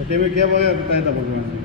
छठे में क्या बताया था भगवान ने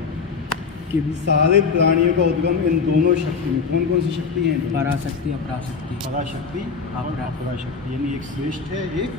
कि सारे प्राणियों का उद्गम इन दोनों शक्ति में। कौन कौन सी शक्ति हैं? पराशक्ति अपराशक्ति। पराशक्ति और अपराशक्ति, यानी एक श्रेष्ठ है, एक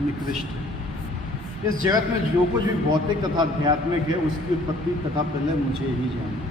निकृष्ट है। इस जगत में जो कुछ भी भौतिक तथा आध्यात्मिक है उसकी उत्पत्ति तथा प्रलय मुझे ही जानना।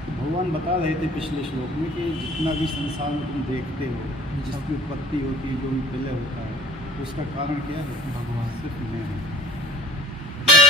तो भगवान बता रहे थे पिछले श्लोक में कि जितना भी संसार में तुम देखते हो, जिसकी उत्पत्ति होती है, जो भी प्रलय होता है, उसका कारण क्या है? भगवान। सिर्फ मैं हूँ।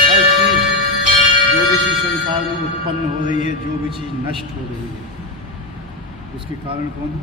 हर चीज़, जो भी चीज़ संसार में उत्पन्न हो रही है, जो भी चीज़ नष्ट हो रही है, उसके कारण कौन है?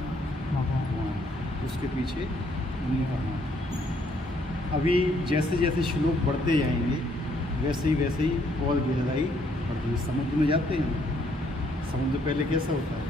भगवान। उसके पीछे उनका हाथ। अभी जैसे जैसे श्लोक बढ़ते जाएंगे वैसे ही और गहराई बढ़ती है। समुद्र में जाते हैं, समुद्र पहले कैसा होता है?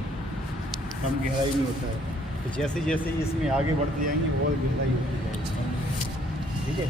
कम गहराई में होता है। तो जैसे जैसे इसमें आगे बढ़ते जाएंगे और गहराई होती जाएगी। ठीक है,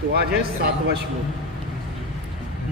तो आज है 7वां श्लोक।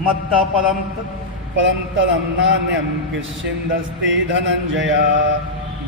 मत्ता परम तरम नान्यम किश्चिदस्ति धनंजया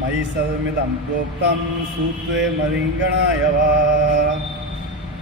मयि सर्वमिदं प्रोक्तम सूत्रे मरिंगणाय वा।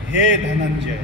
हे धनंजय,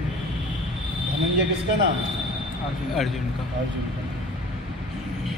धनंजय किसका नाम? अर्जुन का।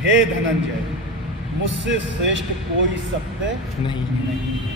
हे धनंजय, मुझसे श्रेष्ठ कोई सत्य नहीं। है।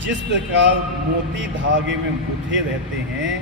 जिस प्रकार मोती धागे में गुंथे रहते हैं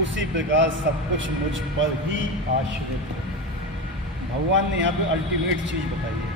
उसी प्रकार सब कुछ मुझ पर ही आश्रित है। भगवान ने यहाँ पे अल्टीमेट चीज़ बताई है।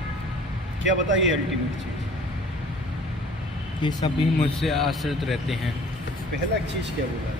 क्या बताइए अल्टीमेट चीज़? ये सभी मुझसे आश्रित रहते हैं। पहला चीज़ क्या बोला है?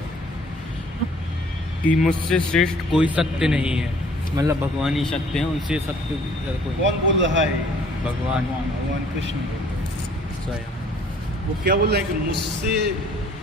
कि मुझसे श्रेष्ठ कोई सत्य नहीं है, मतलब भगवान ही सत्य हैं, उनसे सत्य कोई। कौन बोल रहा है? भगवान। भगवान कृष्ण बोल रहे हैं। स्वयं। वो क्या बोल रहे हैं कि मुझसे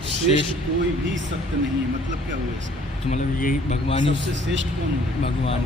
श्रेष्ठ कोई भी सत्य नहीं है। मतलब क्या हुआ इसका? तो मतलब यही भगवान ही सबसे श्रेष्ठ कौन हुए? भगवान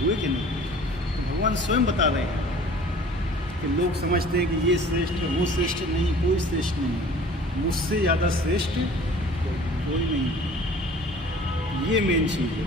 हुए कि नहीं? तो भगवान स्वयं बता रहे हैं कि लोग समझते हैं कि ये श्रेष्ठ है, वो श्रेष्ठ नहीं, कोई श्रेष्ठ नहीं, मुझसे ज़्यादा श्रेष्ठ कोई नहीं। ये मेन चीज़ है।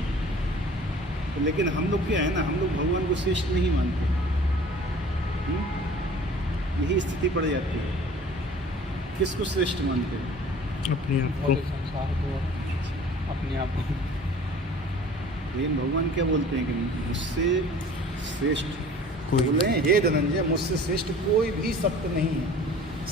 तो लेकिन हम लोग क्या है ना, हम लोग भगवान को श्रेष्ठ नहीं मानते। यही स्थिति पड़ जाती है। किसको श्रेष्ठ मानते हैं? अपने आप को। संसार को, अपने आप को। लेकिन भगवान क्या बोलते हैं कि मुझसे श्रेष्ठ कोई बोले हैं, हे धनंजय, मुझसे श्रेष्ठ कोई भी सत्य नहीं है।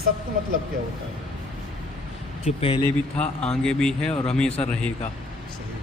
सत्य मतलब क्या होता है? जो पहले भी था, आगे भी है और हमेशा रहेगा। सही है,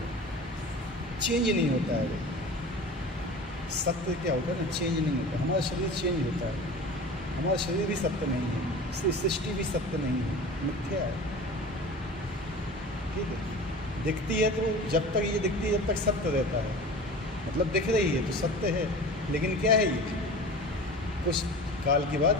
चेंज नहीं होता है। सत्य क्या होता है ना, चेंज नहीं होता। हमारा शरीर चेंज होता है, हमारा शरीर भी सत्य नहीं है, सृष्टि भी सत्य नहीं है, मिथ्या है। ठीक है, दिखती है तो जब तक ये दिखती है तब तक सत्य रहता है, मतलब दिख रही है तो सत्य है। लेकिन क्या है, ये कुछ काल के बाद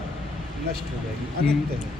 नष्ट हो जाएगी, अनित्य है,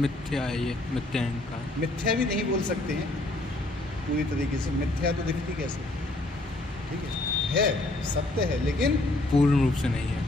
मिथ्या है, ये मिथ्या अहंकार। मिथ्या भी नहीं बोल सकते हैं पूरी तरीके से। मिथ्या तो दिखती कैसे? ठीक है, सत्य है लेकिन पूर्ण रूप से नहीं है।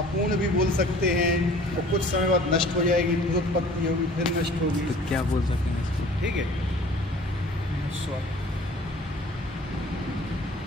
अपूर्ण भी बोल सकते हैं, और कुछ समय बाद नष्ट हो जाएगी, फिर उत्पत्ति होगी, फिर नष्ट होगी। तो क्या बोल सकते हैं इसको? ठीक है,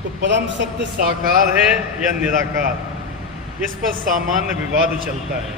तो परम सत्य साकार है या निराकार, इस पर सामान्य विवाद चलता है।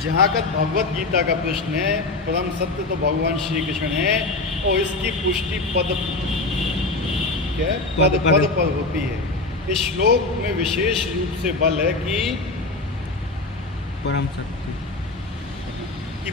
जहाँ तक भगवत गीता का प्रश्न है, परम सत्य तो भगवान श्री कृष्ण है और इसकी पुष्टि पद पर होती है। इस श्लोक में विशेष रूप से बल है कि परम सत्य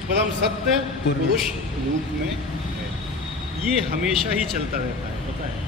परम सत्य पुरुष रूप में है। ये हमेशा ही चलता रहता है, पता है।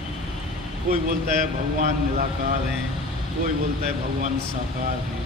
कोई बोलता है भगवान निराकार हैं, कोई बोलता है भगवान साकार हैं,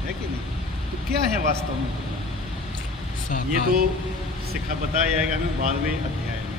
है कि नहीं? तो क्या है वास्तव में भगवान? ये तो बताया जाएगा हमें 12वें अध्याय में।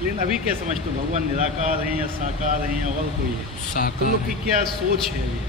लेकिन अभी क्या समझते हो, भगवान निराकार हैं या साकार हैं या और कोई है? साकार। तुम लोग की क्या सोच है अभी?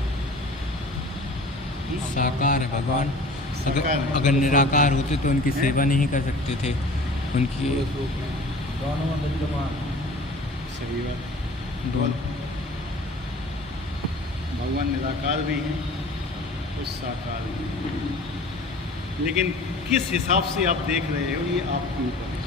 साकार है भगवान। अगर निराकार होते तो उनकी सेवा नहीं कर सकते थे, उनकी दोनों में विद्यमान। सही बात। दोनों भगवान निराकार भी हैं और साकार भी हैं, लेकिन किस हिसाब से आप देख रहे हो ये आपके ऊपर है।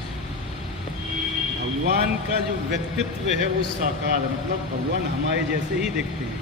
भगवान का जो व्यक्तित्व है वो साकार है, मतलब भगवान हमारे जैसे ही दिखते हैं,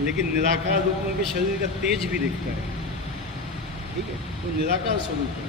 लेकिन निराकार रूप में उनके शरीर का तेज भी दिखता है। ठीक है, तो निराकार स्वरूप है।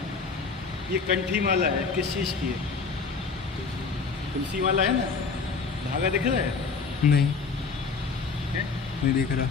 ये कंठी माला है, किस चीज़ की है? तुलसी माला है ना, धागा दिख रहा है? नहीं हैं? नहीं दिख रहा।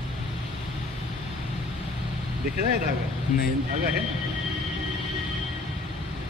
दिख रहा है धागा? नहीं धागा है।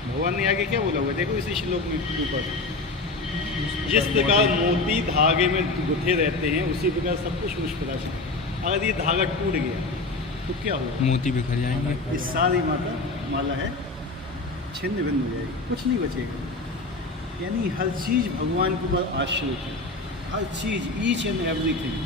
भगवान ने आगे क्या बोला हुआ है? देखो इसी श्लोक में ऊपर, जिस प्रकार मोती धागे में गुथे रहते हैं उसी प्रकार सब कुछ मुष्पराशित। अगर ये धागा टूट गया तो क्या होगा? मोती बिखर जाएंगे। इस सारी माला है छिन्न भिन्न हो जाएगी, कुछ नहीं बचेगा। यानी हर चीज़ भगवान के ऊपर आश्रित है, हर चीज़, ईच एंड एवरीथिंग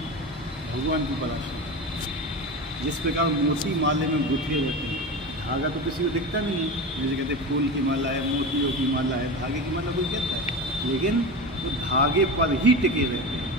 भगवान के ऊपर आश्रित है। जिस प्रकार मोती माले में गुथे रहते हैं, धागा तो किसी को दिखता नहीं है, जैसे कहते हैं फूल की माला है, मोतियों की माला है, धागे की माला कोई कहता है, लेकिन वो धागे पर ही टिके रहते हैं।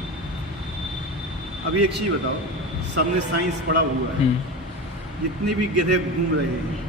अभी एक चीज़ बताओ, सबने साइंस पढ़ा हुआ है, जितने भी ग्रह घूम रहे हैं,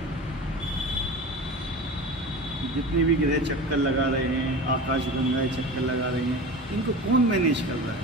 जितने भी ग्रह चक्कर लगा रहे हैं, आकाश गंगाएं चक्कर लगा रहे हैं, इनको कौन मैनेज कर रहा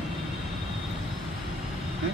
है?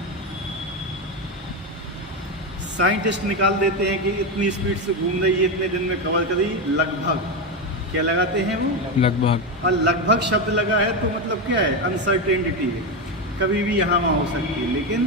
साइंटिस्ट निकाल देते हैं कि इतनी स्पीड से घूम रही है, इतने दिन में कवर करी, लगभग क्या लगाते हैं वो? लगभग। और लगभग शब्द लगा है तो मतलब क्या है? अनसर्टेनिटी है, कभी भी यहाँ वहाँ हो सकती है। लेकिन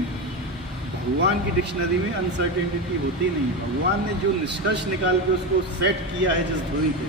भगवान की डिक्शनरी में अनसर्टेनिटी होती नहीं है। भगवान ने जो निष्कर्ष निकाल के उसको सेट किया है जिस धुरी पे,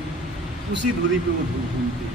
उसी धुरी पे वो घूमती है,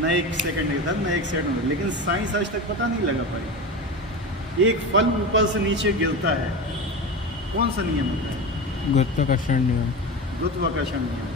न एक सेकंड इधर न एक सेकंड उधर। लेकिन साइंस आज तक पता नहीं लगा पाई। एक फल ऊपर से नीचे गिरता है, कौन सा नियम होता है? गुरुत्वाकर्षण नियम। गुरुत्वाकर्षण नियम।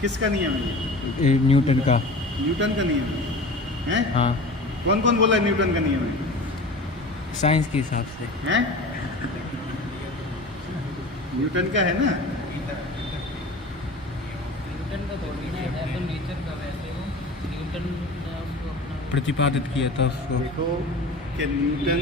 किसका नियम है ये? न्यूटन का। न्यूटन का नियम है? हाँ, कौन कौन बोला है न्यूटन का नियम है? साइंस के हिसाब से। हैं? न्यूटन का है ना? न्यूटन का थोड़ी ना है, तो नेचर का वैसे वो न्यूटन ने उसको अपना प्रतिपादित किया था उसको। देखो कि न्यूटन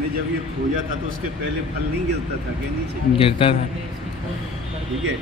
ने जब ये खोजा था तो उसके पहले फल नहीं गिरता था क्या नीचे? गिरता था। ठीक है,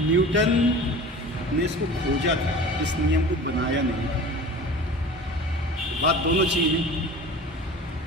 न्यूटन ने इसको खोजा था, इस नियम को बनाया नहीं था। बात दोनों चीज़ है।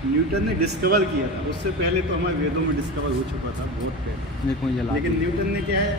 न्यूटन ने डिस्कवर किया था, उससे पहले तो हमारे वेदों में डिस्कवर हो चुका था बहुत पहले। लेकिन न्यूटन ने क्या है,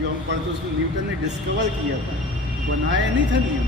जो हम पढ़ते उसको न्यूटन ने डिस्कवर किया था, बनाया नहीं था नियम।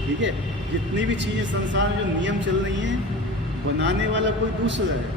ठीक है, जितनी भी चीज़ें संसार में जो नियम चल रही हैं, बनाने वाला कोई दूसरा है।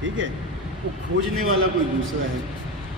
ठीक है, वो खोजने वाला कोई दूसरा है।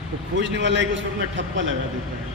तो खोजने वाला है कि उसको अपना ठप्पा लगा देता है।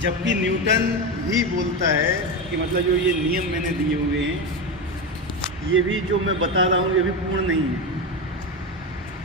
जबकि न्यूटन ही बोलता है कि मतलब जो ये नियम मैंने दिए हुए हैं, ये भी जो मैं बता रहा हूँ ये भी पूर्ण नहीं है।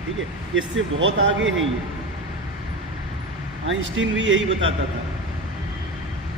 ठीक है, इससे बहुत आगे है ये। आइंस्टीन भी यही बताता था,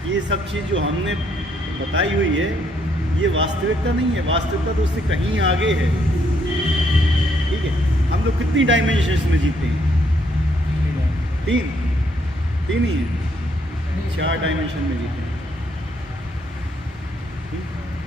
ये सब चीज़ जो हमने बताई हुई है ये वास्तविकता नहीं है, वास्तविकता तो उससे कहीं आगे है। ठीक है, हम लोग कितनी डायमेंशंस में जीते हैं? तीन ही है, 4 डायमेंशन में जीते हैं।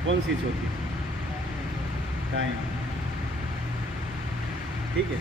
कौन सी चौथी? टाइम। ठीक है,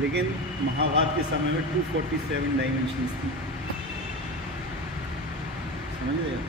लेकिन महाभारत के समय में 247 डायमेंशंस थी। समझ रहे हो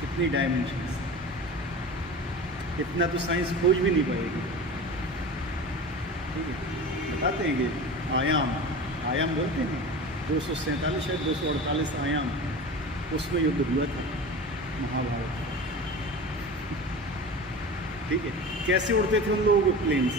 कितनी डायमेंशंस? इतना तो साइंस खोज भी नहीं पाएगी। ठीक है, बताते हैं कि आयाम बोलते हैं 247 शायद 248 आयाम, उसमें युद्ध हुआ था महाभारत। ठीक है, कैसे उड़ते थे उन लोगों के प्लेन्स?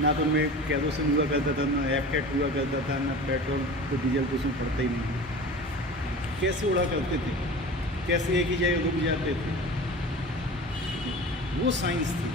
ना तो उनमें कैरोसिन हुआ करता था, ना एफकेट हुआ करता था, ना पेट्रोल तो डीजल तो उसमें पड़ता ही नहीं। कैसे उड़ा करते थे? कैसे एक ही जगह रुक जाते थे? वो साइंस थी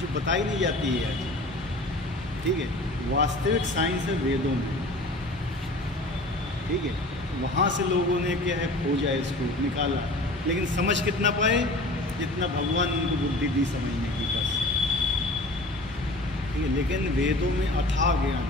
जो बताई नहीं जाती है आज। ठीक है, वास्तविक साइंस है वेदों में। ठीक है, वहाँ से लोगों ने क्या है खोजा, इसको निकाला, लेकिन समझ कितना पाए? जितना भगवान उनको बुद्धि दी समझने की, बस। ठीक है, लेकिन वेदों में अथाह ज्ञान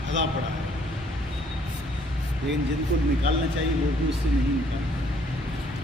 भरा पड़ा है, लेकिन जिनको निकालना चाहिए वो भी उससे नहीं निकालते।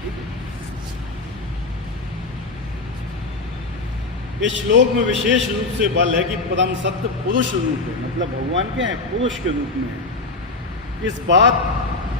ठीक है, इस श्लोक में विशेष रूप से बल है कि परम सत्य पुरुष रूप है, मतलब भगवान क्या है? पुरुष के रूप में है। इस बात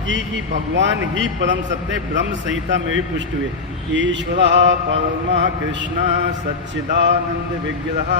की कि भगवान ही परम सत्य है, ब्रह्म संहिता में भी पुष्टि हुई। ईश्वर परमः कृष्ण सच्चिदानंद विग्रह,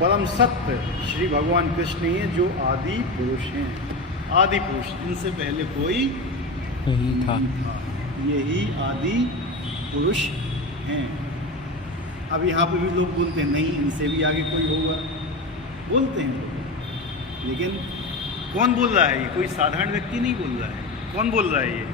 परम सत्य श्री भगवान कृष्ण ही हैं जो आदि पुरुष हैं। आदि पुरुष, इनसे पहले कोई नहीं था। यही आदि पुरुष हैं। अब यहाँ पे भी लोग बोलते हैं नहीं, इनसे भी आगे कोई होगा, बोलते हैं लोग। लेकिन कौन बोल रहा है ये? कोई साधारण व्यक्ति नहीं बोल रहा है। कौन बोल रहा है ये?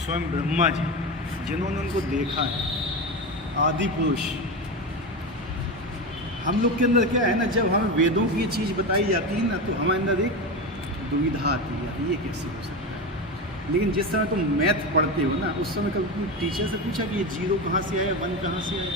स्वयं ब्रह्मा जी, जिन्होंने उनको देखा है, आदि पुरुष। हम लोग के अंदर क्या है ना, जब हमें वेदों की चीज़ बताई जाती है ना, तो हमारे अंदर एक दुविधा आती है, ये कैसे हो सकता है। लेकिन जिस समय तुम मैथ पढ़ते हो ना, उस समय कभी तुम टीचर से पूछा कि ये 0 कहाँ से आया, 1 कहाँ से आया?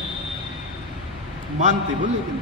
मानते हो, लेकिन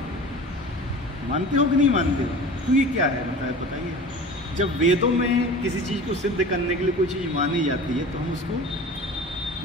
मानते हो कि नहीं मानते हो? तो ये क्या है बताइए। जब वेदों में किसी चीज़ को सिद्ध करने के लिए कोई चीज़ मानी जाती है तो हम उसको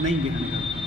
नहीं ग्रहण करते,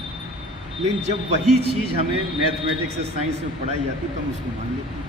लेकिन जब वही चीज़ हमें मैथमेटिक्स या साइंस में पढ़ाई जाती है तो हम उसको मान लेते हैं।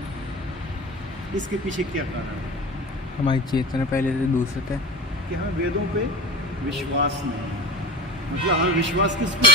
इसके पीछे क्या कारण है? हमारी चेतना पहले से दूषित है कि हमें वेदों पे विश्वास नहीं है। मतलब हमें विश्वास किस पे?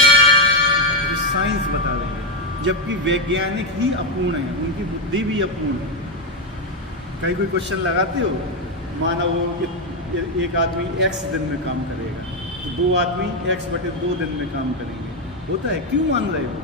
जो साइंस बता रही है, जबकि वैज्ञानिक ही अपूर्ण है, उनकी बुद्धि भी अपूर्ण है। कहीं कोई क्वेश्चन लगाते हो, माना वो कि एक आदमी x दिन में काम करेगा तो 2 आदमी x/2 दिन में काम करेंगे, होता है? क्यों मान रहे हो?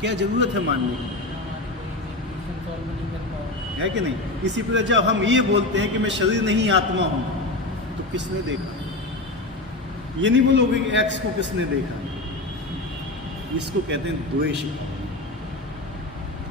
क्या ज़रूरत है मानने की? है कि नहीं? इसी प्रकार जब हम ये बोलते हैं कि मैं शरीर नहीं आत्मा हूँ, तो किसने देखा? ये नहीं बोलोगे कि x को किसने देखा। इसको कहते हैं द्वेष।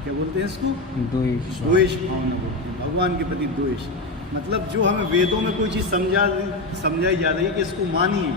क्या बोलते हैं इसको? द्वेष भावना बोलते हैं, भगवान के प्रति द्वेष। मतलब जो हमें वेदों में कोई चीज़ समझाई जा रही है कि इसको मानिए,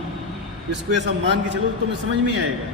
इसको ऐसा मान के चलो तो तुम्हें समझ में आएगा,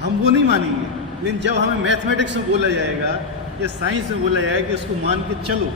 हम वो नहीं मानेंगे। लेकिन जब हमें मैथमेटिक्स में बोला जाएगा या साइंस में बोला जाएगा कि इसको मान के चलो,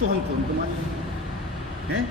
तो हम तुरंत मान लेंगे। हैं?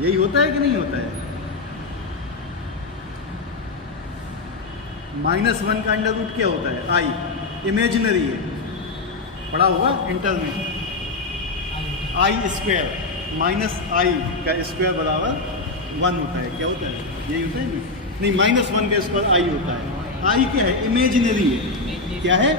यही होता है कि नहीं होता है? -1 का अंडर रूट क्या होता है? आई, इमेजिनरी है, पढ़ा होगा इंटर में। I² -i का स्क्वायर बराबर 1 होता है। क्या होता है? यही होता है नहीं, -1 का स्क्वायर i होता है। आई क्या है? इमेजिनरी है। क्या है?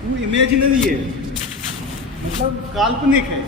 वो इमेजिनरी है, मतलब काल्पनिक है।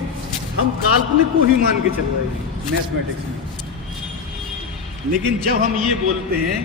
हम काल्पनिक को ही मान के चल रहे हैं मैथमेटिक्स में। लेकिन जब हम ये बोलते हैं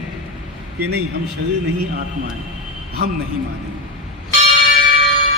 कि नहीं, हम शरीर नहीं आत्मा है, हम नहीं मानेंगे।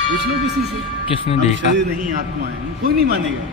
पूछ लो किसी से, किसने हम देखा? शरीर नहीं आत्मा है, कोई नहीं मानेगा।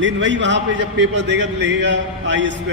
लेकिन वही वहाँ पे जब पेपर देगा तो लिखेगा I² =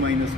-1।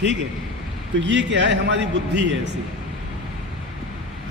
ठीक है? तो ये क्या है? हमारी बुद्धि है ऐसी।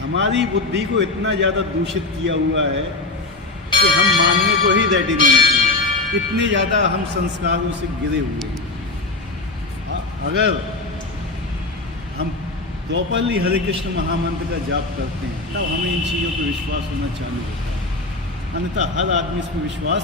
हमारी बुद्धि को इतना ज़्यादा दूषित किया हुआ है कि हम मानने को ही रेडी नहीं होते। इतने ज़्यादा हम संस्कारों से घिरे हुए हैं। अगर हम प्रॉपरली हरे कृष्ण महामंत्र का जाप करते हैं तब हमें इन चीज़ों पर विश्वास होना चालू होता है। अन्यथा हर आदमी इस पर विश्वास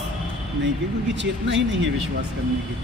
नहीं, क्योंकि चेतना ही नहीं है विश्वास करने की।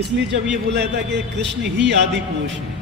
इसलिए जब ये बोला जाता है कि कृष्ण ही आदि पुरुष है,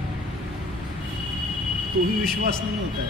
तो भी विश्वास नहीं होता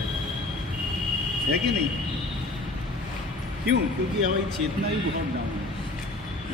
है कि नहीं? क्यों? क्योंकि हमारी चेतना भी बहुत डाउन है।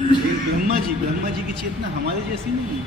लेकिन ब्रह्मा जी की चेतना हमारे जैसी नहीं है।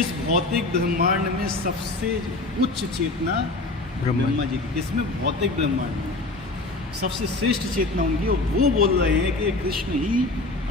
इस भौतिक ब्रह्मांड में सबसे उच्च चेतना ब्रह्मा जी की। इसमें भौतिक ब्रह्मांड में सबसे श्रेष्ठ चेतना उनकी, और वो बोल रहे हैं कि कृष्ण ही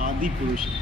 आदि पुरुष है,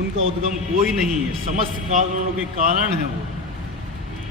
उनका उद्गम कोई नहीं है, समस्त कारणों के कारण है वो,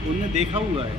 उनने देखा हुआ है,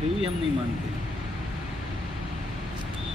फिर भी हम नहीं मानते।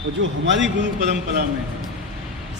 और जो हमारी गुरु परंपरा में है,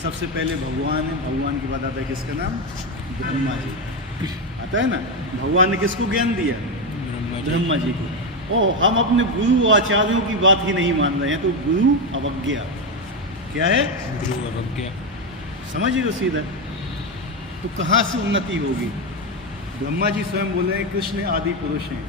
सबसे पहले भगवान है, भगवान के बाद आता है किसका नाम? ब्रह्मा जी आता है ना। भगवान ने किसको ज्ञान दिया? ब्रह्मा जी को। और हम अपने गुरु आचार्यों की बात ही नहीं मान रहे हैं, तो गुरु अवज्ञा। क्या है? गुरु अवज्ञा। समझिए तो सीधा। तो कहाँ से उन्नति होगी? ब्रह्मा जी स्वयं बोल रहे हैं कृष्ण आदि पुरुष हैं,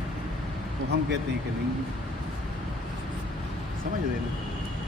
तो हम कहते हैं कि नहीं। समझ रहे हैं?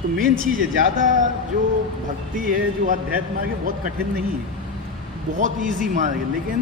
तो मेन चीज़ है, ज़्यादा जो भक्ति है, जो अध्यात्म मार्ग है, बहुत कठिन नहीं है, बहुत इजी मार्ग है। लेकिन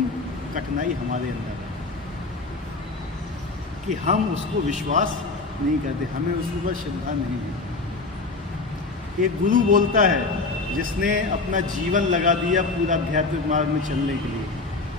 कठिनाई हमारे अंदर है कि हम उसको विश्वास नहीं करते, हमें उसके ऊपर श्रद्धा नहीं है। एक गुरु बोलता है जिसने अपना जीवन लगा दिया पूरा आध्यात्मिक मार्ग में चलने के लिए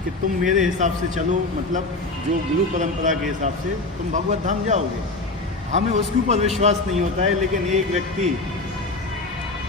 कि तुम मेरे हिसाब से चलो, मतलब जो गुरु परंपरा के हिसाब से तुम भगवत धाम जाओगे। हमें उसके ऊपर विश्वास नहीं होता है। लेकिन एक व्यक्ति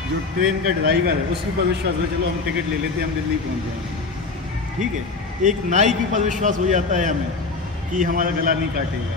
जो ट्रेन का ड्राइवर है उसके ऊपर विश्वास हो, चलो हम टिकट ले लेते हैं, हम दिल्ली पहुंच जाएंगे, ठीक है। एक नाई के ऊपर विश्वास हो जाता है हमें कि हमारा गला नहीं काटेगा,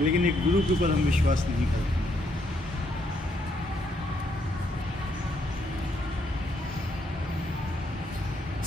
लेकिन एक गुरु के ऊपर हम विश्वास नहीं करते।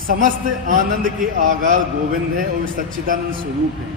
समस्त आनंद के आगार गोविंद है और सच्चिदानंद स्वरूप है।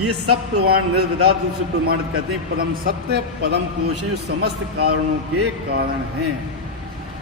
ये सब प्रमाण निर्विवाद रूप से प्रमाणित करते हैं परम सत्य परम पुरुष है जो समस्त कारणों के कारण हैं।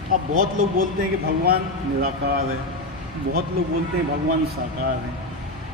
अब बहुत लोग बोलते हैं कि भगवान निराकार है, बहुत लोग बोलते हैं भगवान साकार है।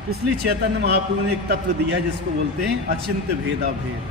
इसलिए चैतन्य महाप्रभु ने एक तत्व दिया है जिसको बोलते हैं अचिंत्य भेदा भेद।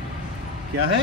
क्या है?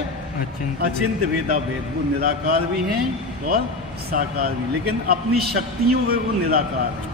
अचिंत्य भेदा भेद। वो निराकार भी हैं और साकार भी, लेकिन अपनी शक्तियों में वो निराकार हैं।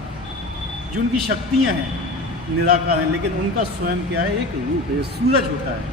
जो उनकी शक्तियाँ हैं निराकार हैं, लेकिन उनका स्वयं क्या है? एक रूप है। सूरज होता है,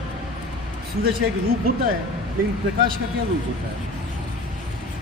सूरज का एक रूप होता है, लेकिन प्रकाश का क्या रूप होता है?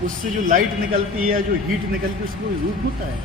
उससे जो लाइट निकलती है, जो हीट निकलती है, उसको रूप होता है।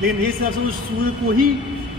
लेकिन इस हिसाब से उस सूर्य को ही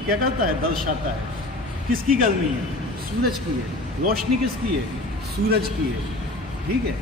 क्या करता है? दर्शाता है। किसकी गर्मी है? सूरज की है। रोशनी किसकी है? सूरज की है। ठीक है।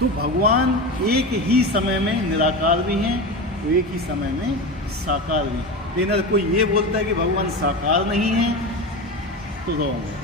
तो भगवान एक ही समय में निराकार भी हैं, तो एक ही समय में साकार भी। लेकिन अगर कोई ये बोलता है कि भगवान साकार नहीं है तो रॉन्ग है।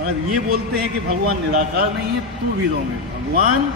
अगर ये बोलते हैं कि भगवान निराकार नहीं है तो भी रॉन्ग है। भगवान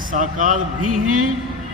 साकार भी हैं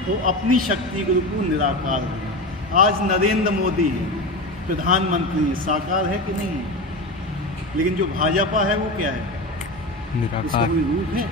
तो अपनी शक्ति के रूप में निराकार भी हैं। आज नरेंद्र मोदी है, प्रधानमंत्री है, साकार है कि नहीं है? लेकिन जो भाजपा है वो क्या है? उसका कोई रूप है?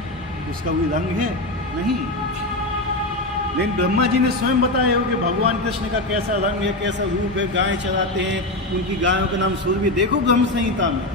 उसका कोई रंग है? नहीं। लेकिन ब्रह्मा जी ने स्वयं बताया हो कि भगवान कृष्ण का कैसा रंग है, कैसा रूप है। गायें चराते हैं, उनकी गायों का नाम सूर्य, देखो ब्रह्म संहिता में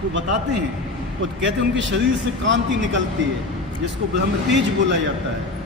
वो बताते हैं। और कहते हैं उनके शरीर से कांति निकलती है जिसको ब्रह्म तेज बोला जाता है।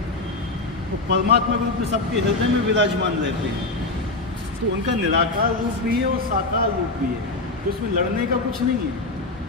वो परमात्मा के रूप में सबके हृदय में विराजमान रहते हैं। तो उनका निराकार रूप भी है और साकार रूप भी है। तो उसमें लड़ने का कुछ नहीं है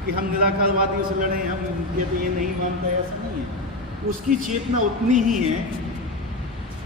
कि हम निराकारवादियों से लड़ें, हम कहते ये नहीं मानता है, ऐसा नहीं है। उसकी चेतना उतनी ही है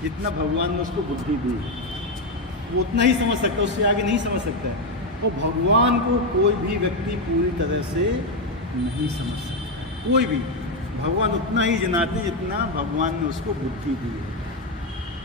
जितना भगवान ने उसको बुद्धि दी है। वो उतना ही समझ सकता है, उससे आगे नहीं समझ सकता है। और भगवान को कोई भी व्यक्ति पूरी तरह से नहीं समझ सकता। कोई भी भगवान उतना ही जनाते जितना भगवान ने उसको बुद्धि दी है।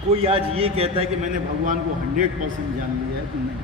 कोई आज ये कहता है कि मैंने भगवान को 100% जान लिया है, तो नहीं,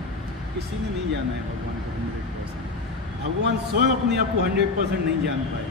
किसी ने नहीं जाना है भगवान को 100%। भगवान स्वयं अपने आप को 100% नहीं जान पाए।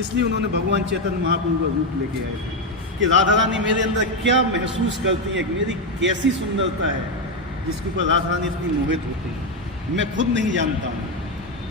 इसलिए उन्होंने भगवान चैतन्य महाप्रभु का रूप लेके आए थे कि राधा रानी मेरे अंदर क्या महसूस करती है, मेरी कैसी सुंदरता है जिसके ऊपर राधा रानी इतनी मोहित होती है, मैं खुद नहीं जानता हूँ।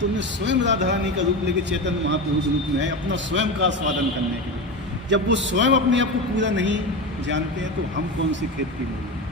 तो उन्हें स्वयं राधा रानी का रूप लेके चैतन्य महाप्रभु के रूप में आए अपना स्वयं का आस्वादन करने के लिए। जब वो स्वयं अपने आप को पूरा नहीं जानते हैं तो हम कौन सी खेत की मूली हैं?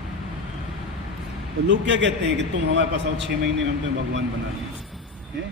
तो लोग क्या कहते हैं कि तुम हमारे पास आओ, 6 महीने में हम तुम्हें भगवान बना दें।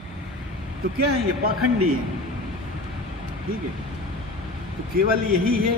तो क्या है? ये पाखंडी है। ठीक है। तो केवल यही है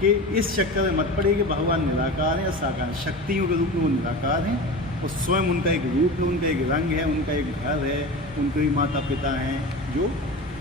कि इस चक्कर में मत पड़े कि भगवान निराकार है या साकार। शक्तियों के रूप में वो निराकार हैं और स्वयं उनका एक रूप है, उनका एक रंग है, उनका एक घर है, उनके भी माता पिता हैं। जो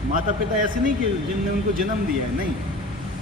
माता पिता ऐसे नहीं कि जिनने उनको जन्म दिया है, नहीं,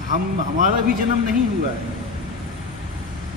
हमारा भी जन्म नहीं हुआ है,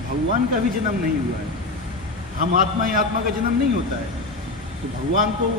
भगवान का भी जन्म नहीं हुआ है। हम आत्मा ही आत्मा का जन्म नहीं होता है, तो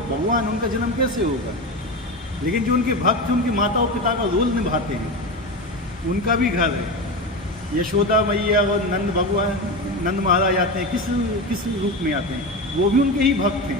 भगवान उनका जन्म कैसे होगा? लेकिन जो उनके भक्त हैं, उनकी माता और पिता का रोल निभाते हैं, उनका भी घर है। यशोदा मैया और नंद महाराज आते हैं, किस रूप में आते हैं? वो भी उनके ही भक्त हैं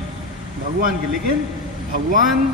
भगवान के। लेकिन भगवान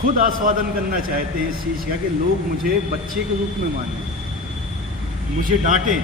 खुद आस्वादन करना चाहते हैं इस चीज़ का कि लोग मुझे बच्चे के रूप में माने, मुझे डांटें।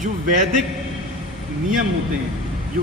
जो वैदिक नियम होते हैं, जो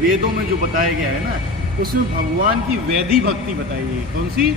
वेदों में जो बताया गया है ना, उसमें भगवान की वैदी भक्ति बताई गई है। कौन सी?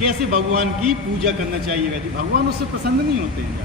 कैसे भगवान की पूजा करना चाहिए वैदी। भगवान उससे पसंद नहीं होते हैं ज़्यादा,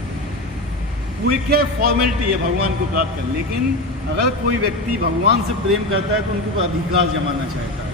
वो एक क्या फॉर्मेलिटी है भगवान को प्राप्त कर। लेकिन अगर कोई व्यक्ति भगवान से प्रेम करता है तो उनके ऊपर अधिकार जमाना चाहता है।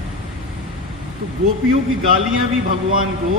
तो गोपियों की गालियाँ भी भगवान को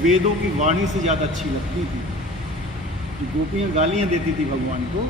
वेदों की वाणी से ज़्यादा अच्छी लगती थी। जो गोपियाँ गालियाँ देती थी भगवान को,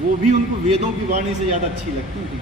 वो भी उनको वेदों की वाणी से ज़्यादा अच्छी लगती थी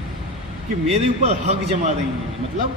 कि मेरे ऊपर हक जमा रही हैं। मतलब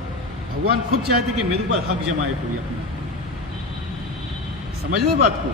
भगवान खुद चाहते कि मेरे ऊपर हक जमाए कोई अपना। समझ रहे बात को?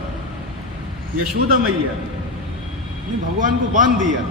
यशोदा मैया ने भगवान को बांध दिया,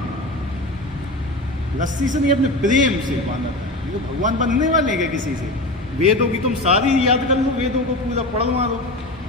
रस्सी से नहीं, अपने प्रेम से बांधा था। ये तो भगवान बंधने वाले हैं क्या किसी से? वेदों की तुम सारी याद कर लो, वेदों को पूरा पढ़वा लो,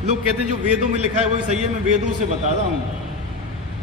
लोग कहते हैं जो वेदों में लिखा है वही सही है, मैं वेदों से बता रहा हूँ,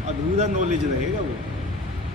अधूरा नॉलेज रहेगा वो,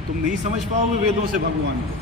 तुम नहीं समझ पाओगे वेदों से भगवान को।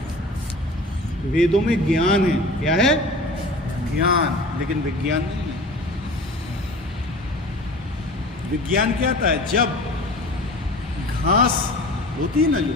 वेदों में ज्ञान है, क्या है? ज्ञान, लेकिन विज्ञान नहीं है। विज्ञान क्या आता है? जब घास होती है ना, जो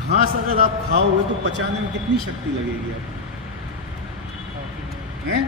घास अगर आप खाओगे तो पचाने में कितनी शक्ति लगेगी आपको, हैं?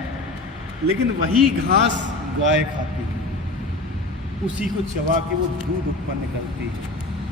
लेकिन वही घास गाय खाती है, उसी को चबा के वो दूध उत्पन्न करती है,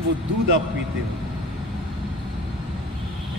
वो दूध आप पीते हो,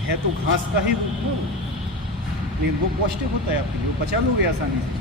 है तो घास का ही रूप हो, लेकिन वो पौष्टिक होता है आपके लिए, वो पचा लोगे आसानी से।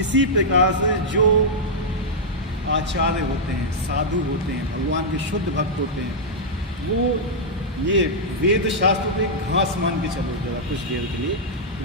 इसी प्रकार से जो आचार्य होते हैं, साधु होते हैं, भगवान के शुद्ध भक्त होते हैं, वो ये वेद शास्त्र को एक घास मान के चलो जरा कुछ देर के लिए,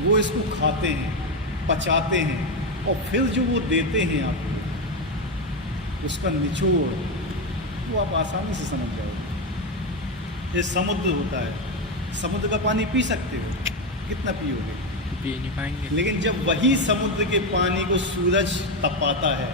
वो इसको खाते हैं, पचाते हैं, और फिर जो वो देते हैं आपको, उसका निचोड़ वो आप आसानी से समझ जाओगे। ये समुद्र होता है, समुद्र का पानी पी सकते हो, कितना पियोगे? पी नहीं पाएंगे। लेकिन जब वही समुद्र के पानी को सूरज तपाता है,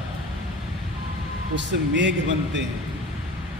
उससे मेघ बनते हैं,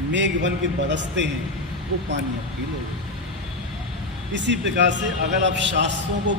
मेघ बन के बरसते हैं, वो पानी आप पी लोगे। इसी प्रकार से अगर आप शास्त्रों को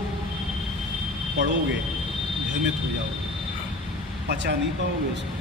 पढ़ोगे, भ्रमित हो जाओगे, पचा नहीं पाओगे उसको,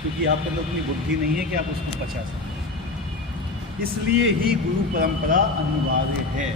क्योंकि आपके अंदर उतनी बुद्धि नहीं है कि आप उसको पचा सकें। इसलिए ही गुरु परंपरा अनिवार्य है।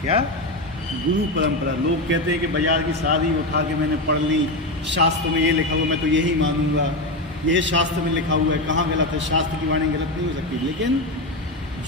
क्या? गुरु परंपरा। लोग कहते हैं कि बाजार की सारी उठा के मैंने पढ़ ली, शास्त्र में ये लिखा हुआ मैं तो यही मानूंगा, यह शास्त्र में लिखा हुआ है, कहाँ गलत है? शास्त्र की वाणी गलत नहीं हो सकती, लेकिन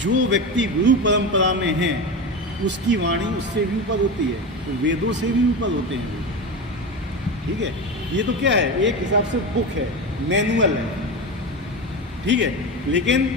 जो व्यक्ति गुरु परंपरा में है उसकी वाणी उससे भी ऊपर होती है, तो वेदों से भी ऊपर होते हैं वो। ठीक है, ये तो क्या है? एक हिसाब से बुक है, मैनुअल है, ठीक है, लेकिन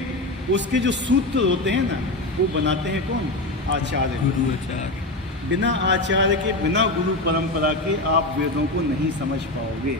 उसके जो सूत्र होते हैं ना, वो बनाते हैं कौन? आचार्य, गुरु आचार्य। बिना आचार्य के, बिना गुरु परंपरा के आप वेदों को नहीं समझ पाओगे।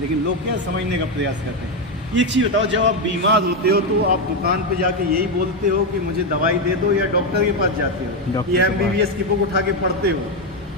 लेकिन लोग क्या समझने का प्रयास करते हैं? एक चीज़ बताओ, जब आप बीमार होते हो तो आप दुकान पे जाके यही बोलते हो कि मुझे दवाई दे दो, या डॉक्टर के पास जाते हो, या MBBS की बुक उठा के पढ़ते हो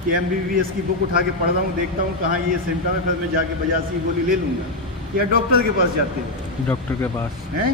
कि MBBS की बुक उठा के पढ़ रहा हूँ, देखता हूँ कहाँ ये सिम्टम है, फिर मैं जाके बाजार से गोली ले लूँगा, या डॉक्टर के पास जाते हो? डॉक्टर के पास हैं?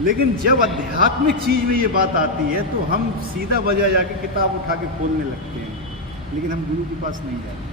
लेकिन जब आध्यात्मिक चीज़ में ये बात आती है तो हम सीधा बाजार जाके किताब उठा के खोलने लगते हैं, लेकिन हम गुरु के पास नहीं जाते।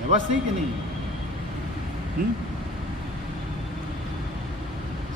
है बात सही कि नहीं?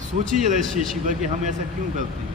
सोचिए जरा इस चीज़ पर कि हम ऐसा क्यों करते हैं।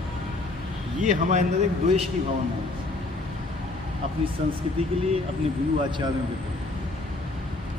ये हमारे अंदर एक द्वेष की भावना है अपनी संस्कृति के लिए, अपने गुरु आचार्यों के लिए।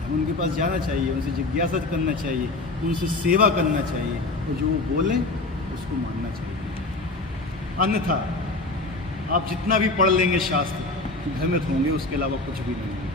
हम उनके पास जाना चाहिए, उनसे जिज्ञासा करना चाहिए, उनसे सेवा करना चाहिए, और जो वो बोलें उसको मानना चाहिए। अन्यथा आप जितना भी पढ़ लेंगे शास्त्र, भ्रमित होंगे, उसके अलावा कुछ भी नहीं होगा।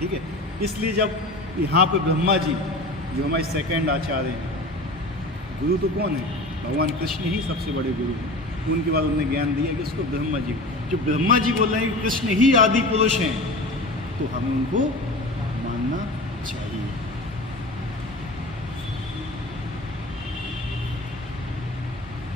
ठीक है, इसलिए जब यहाँ पे ब्रह्मा जी जो हमारे सेकंड आचार्य हैं, गुरु तो कौन है? भगवान कृष्ण ही सबसे बड़े गुरु हैं। उनके बाद उन्होंने ज्ञान दिया कि उसको ब्रह्मा जी, जो ब्रह्मा जी बोल रहे हैं कि कृष्ण ही आदि पुरुष हैं, तो हमें उनको मानना चाहिए।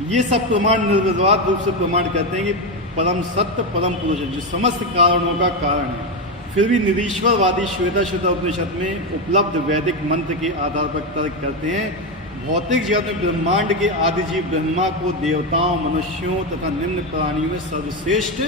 ये सब प्रमाण निर्विवाद रूप से प्रमाण करते हैं कि परम सत्य परम पुरुष है, जो समस्त कारणों का कारण है। फिर भी निरीश्वरवादी श्वेता उपनिषद में उपलब्ध वैदिक मंत्र के आधार पर तर्क करते हैं भौतिक जगत में ब्रह्मांड के आदि जीव ब्रह्मा को देवताओं, मनुष्यों तथा निम्न प्राणियों में सर्वश्रेष्ठ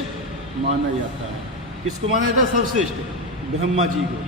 माना जाता है। किसको माना जाता है सर्वश्रेष्ठ? ब्रह्मा जी को।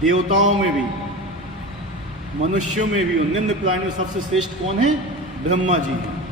देवताओं में भी, मनुष्यों में भी, और निम्न प्राणियों में सबसे श्रेष्ठ कौन है? ब्रह्मा जी हैं।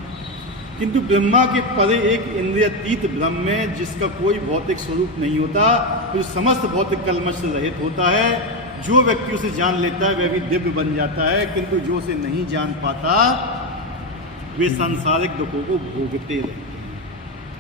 किंतु ब्रह्मा के परे एक इंद्रियातीत ब्रह्म है, जिसका कोई भौतिक स्वरूप नहीं होता, जो समस्त भौतिक कल्मश से रहित होता है। जो व्यक्ति उसे जान लेता है वह भी दिव्य बन जाता है, किंतु जो उसे नहीं जान पाता वे सांसारिक दुखों को भोगते रहते हैं।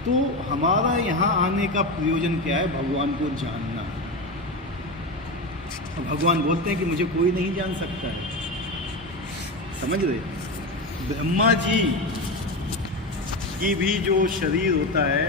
तो हमारा यहाँ आने का प्रयोजन क्या है? भगवान को जानना। भगवान बोलते हैं कि मुझे कोई नहीं जान सकता है। समझ रहे? ब्रह्मा जी की भी जो शरीर होता है,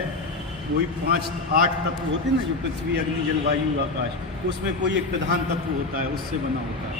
कोई 5-8 तत्व होते हैं ना, जो पृथ्वी, अग्नि, जल, वायु, आकाश, उसमें कोई एक प्रधान तत्व होता है, उससे बना होता है,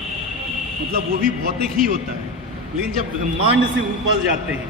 मतलब वो भी भौतिक ही होता है। लेकिन जब ब्रह्मांड से ऊपर जाते हैं,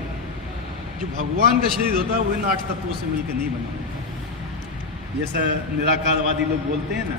जो भगवान का शरीर होता है वो इन 8 तत्वों से मिलकर नहीं बना होता। जैसा निराकारवादी लोग बोलते हैं ना,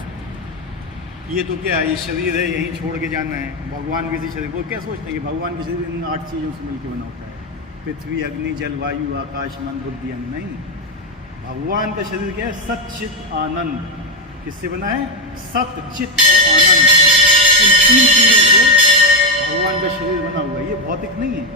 ये तो क्या है, ये शरीर है, यहीं छोड़ के जाना है, भगवान किसी शरीर, वो क्या सोचते हैं कि भगवान के शरीर इन 8 चीज़ों से मिलकर बना होता है, पृथ्वी, अग्नि, जल, वायु, आकाश, मन, बुद्धि, अहं। नहीं, भगवान का शरीर क्या है, सच्चित आनंद। किससे बना है? सत, चित और आनंद। इन 3 चीज़ों से भगवान का शरीर बना हुआ है, ये भौतिक नहीं है।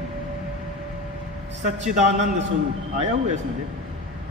सच्चिदानंद स्वरूप आया हुआ है इसमें।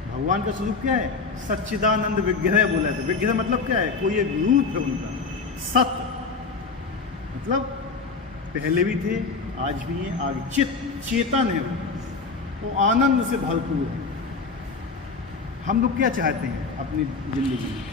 भगवान का स्वरूप क्या है? सच्चिदानंद विग्रह बोला है। विग्रह मतलब क्या है? कोई एक रूप है उनका। सत मतलब पहले भी थे, आज भी हैं, आगे। चित, चेतन है वो आनंद से भरपूर है। हम लोग क्या चाहते हैं अपनी जिंदगी में?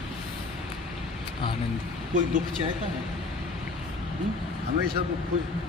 आनंद। कोई दुख चाहता है? हमेशा वो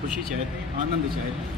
खुशी चाहते हैं, आनंद चाहते हैं।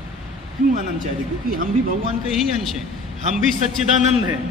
क्यों आनंद चाहते हैं? क्योंकि हम भी भगवान का यही अंश हैं, हम भी सच्चिदानंद हैं।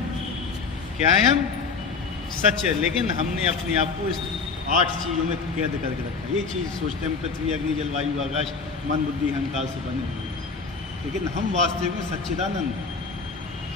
क्या है हम? सच है। लेकिन हमने अपने आप को इस 8 चीज़ों में कैद करके रखा। ये चीज़ सोचते हैं हम पृथ्वी, अग्नि, जल, वायु, आकाश, मन, बुद्धि, अहंकार से बने हुए हैं। लेकिन हम वास्तविक में सच्चिदानंद,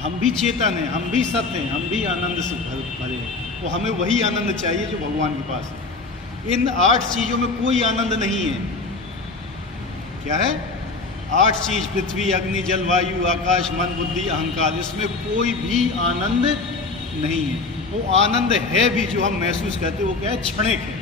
हम भी चेतन हैं, हम भी सत्य हैं, हम भी आनंद से भरे हैं। तो हमें वही आनंद चाहिए जो भगवान के पास है। इन 8 चीज़ों में कोई आनंद नहीं है। क्या है? 8 चीज़, पृथ्वी, अग्नि, जल, वायु, आकाश, मन, बुद्धि, अहंकार, इसमें कोई भी आनंद नहीं है। वो आनंद है भी जो हम महसूस करते हैं, वो क्या है? क्षणिक है।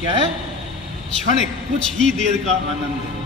क्या है? क्षणिक, कुछ ही देर का आनंद है।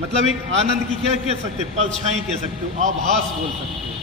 मतलब एक आनंद की क्या कह सकते हैं? परछाई कह सकते हो, आभास बोल सकते हो।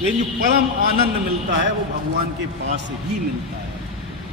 लेकिन जो परम आनंद मिलता है वो भगवान के पास ही मिलता है,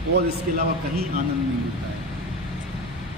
और इसके अलावा कहीं आनंद नहीं मिलता है।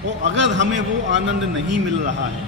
और अगर हमें वो आनंद नहीं मिल रहा है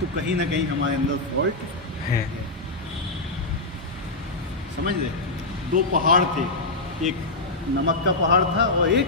तो कहीं ना कहीं हमारे अंदर फॉल्ट है। समझ रहे? 2 पहाड़ थे, एक नमक का पहाड़ था और एक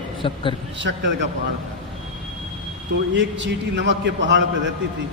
शक्कर का पहाड़ था। तो एक चींटी नमक के पहाड़ पे रहती थी।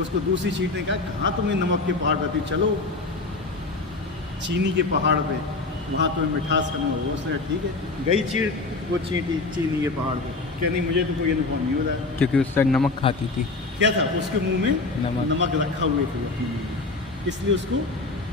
उसको दूसरी चींटी ने कहा, कहाँ तुम्हें नमक के पहाड़ रहती, चलो चीनी के पहाड़ पे, वहाँ तुम्हें मिठास करना होगा। उसने कहा ठीक है। गई वो चींटी चीनी के पहाड़ पे। क्या नहीं, मुझे तो कोई अनुभव नहीं हो रहा है। क्योंकि उस तक नमक खाती थी। क्या था? उसके मुंह में नमक रखा हुए थे अपने मुंह में, इसलिए उसको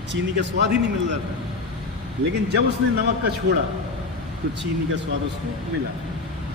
चीनी का स्वाद ही नहीं मिल रहा था। लेकिन जब उसने नमक का छोड़ा तो चीनी का स्वाद उसको मिला।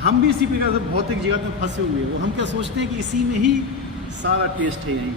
हम भी इसी प्रकार से भौतिक जगत में फंसे हुए हैं। वो हम क्या सोचते हैं कि इसी में ही सारा टेस्ट है यहीं,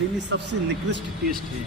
लेकिन ये सबसे निकृष्ट टेस्ट है।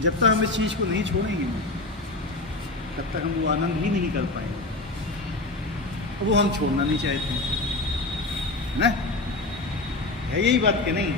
जब तक हम इस चीज़ को नहीं छोड़ेंगे तब तक हम वो आनंद ही नहीं कर पाएंगे। वो हम छोड़ना नहीं चाहते हैं ना, है यही बात कि नहीं?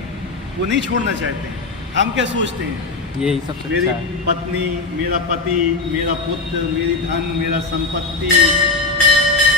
वो नहीं छोड़ना चाहते हैं। हम क्या सोचते हैं? यही सब मेरी पत्नी, मेरा पति, मेरा पुत्र, मेरी धन, मेरा संपत्ति,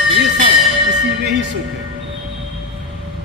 ये सब इसी में ही सुख है।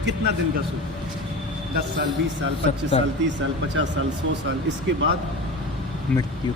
कितना दिन का सुख है? 10 साल, 20 साल, 25 साल, 30 साल, 50 साल, 100 साल। इसके बाद मृत्यु।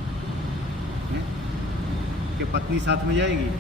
कि पत्नी साथ में जाएगी,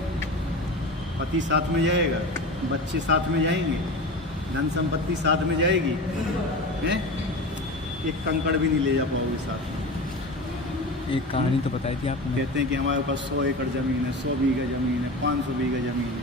पति साथ में जाएगा, बच्चे साथ में जाएंगे, धन संपत्ति साथ में जाएगी, हैं? एक कंकड़ भी नहीं ले जा पाओगे साथ में। एक कहानी तो बताई थी आपने। कहते हैं कि हमारे पास 100 एकड़ ज़मीन है, 100 बीघा ज़मीन है, 500 बीघा ज़मीन है,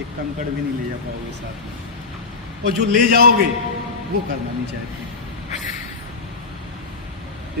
एक कंकड़ भी नहीं ले जा पाओगे साथ में। और जो ले जाओगे वो करना नहीं चाहते।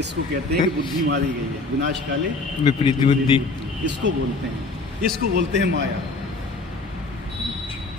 इसको कहते हैं कि बुद्धि मारी गई है, विनाश काले विपरीत बुद्धि। इसको बोलते हैं, इसको बोलते हैं माया।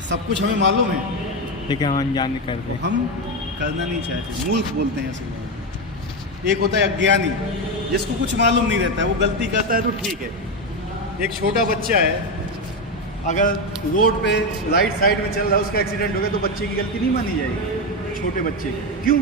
सब कुछ हमें मालूम है लेकिन हम अनजाने कर रहे हैं। हम करना नहीं चाहते, मूर्ख बोलते हैं ऐसे लोग। एक होता है अज्ञानी, जिसको कुछ मालूम नहीं रहता है, वो गलती करता है तो ठीक है। एक छोटा बच्चा है, अगर रोड पे राइट साइड में चल रहा है, उसका एक्सीडेंट हो गया तो बच्चे की गलती नहीं मानी जाएगी, छोटे बच्चे की। क्यों?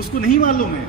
उसको नहीं मालूम है,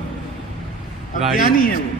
अज्ञानी है वो।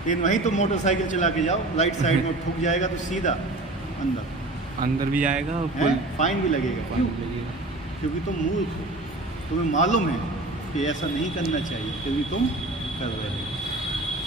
लेकिन वहीं तो मोटरसाइकिल चला के जाओ, राइट साइड में ठुक जाएगा तो सीधा अंदर भी आएगा और फाइन भी लगेगा। क्यों? क्योंकि तुम मूर्ख हो, तुम्हें मालूम है कि ऐसा नहीं करना चाहिए, फिर भी तुम कर रहे हो।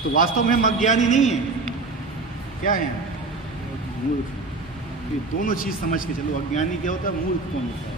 तो वास्तव में हम अज्ञानी नहीं हैं, क्या है? मूर्ख। ये दोनों चीज़ समझ के चलो, अज्ञानी क्या होता है, मूर्ख कौन होता है।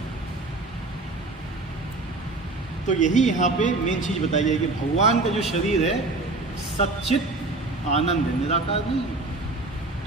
तो यही यहाँ पे मेन चीज़ बताई जाएगी। भगवान का जो शरीर है सच्चित आनंद है, निराकार नहीं है।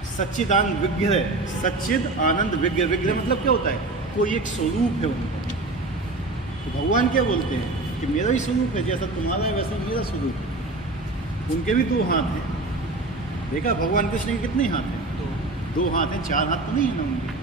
सच्चिदानंद विग्रह, सच्चिद आनंद विग्रह। विग्रह मतलब क्या होता है? कोई एक स्वरूप है उनका। तो भगवान क्या बोलते हैं कि मेरा ही स्वरूप है, जैसा तुम्हारा है वैसा मेरा स्वरूप है। उनके भी 2 हाथ हैं। देखा भगवान कृष्ण के कितने हाथ हैं? 2 हाथ हैं, 4 हाथ तो नहीं है ना उनके।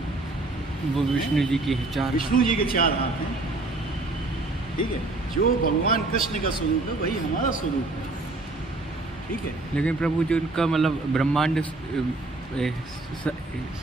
वो विष्णु जी की है 4 विष्णु जी के 4 हाथ हैं, ठीक है। जो भगवान कृष्ण का स्वरूप है वही हमारा स्वरूप है, ठीक है। लेकिन प्रभु जो उनका मतलब ब्रह्मांड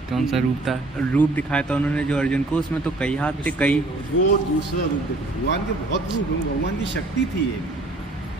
कौन सा रूप दिखाया था उन्होंने जो अर्जुन को, उसमें तो कई हाथ थे, कई वो दूसरा रूप है। भगवान के बहुत रूप हैं, भगवान की शक्ति थी एक,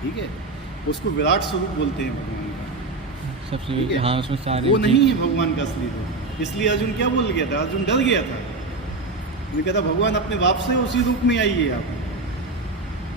ठीक है। उसको विराट स्वरूप बोलते हैं भगवान का, सबसे ठीक है। हाँ उसमें सारे वो नहीं है भगवान का असली रूप। इसलिए अर्जुन क्या बोल गया था, अर्जुन डर गया था। मैं कहता भगवान अपने बाप से उसी रूप में आइए आप।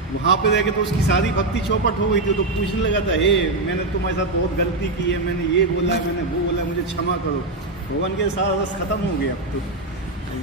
वहाँ पे रह के तो उसकी सारी भक्ति चौपट हो गई थी। तो पूछने लगा था, हे मैंने तुम्हारे साथ बहुत गलती की है, मैंने ये बोला, मैंने वो बोला, मुझे क्षमा करो। भगवान के सारा रस खत्म हो गया। अब तो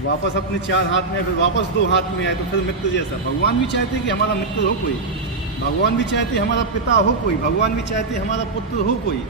वापस अपने 4 हाथ में, फिर वापस 2 हाथ में आए, तो फिर मित्र जैसा। भगवान भी चाहते कि हमारा मित्र हो कोई, भगवान भी चाहते हमारा पिता हो कोई, भगवान भी चाहते हमारा पुत्र हो कोई।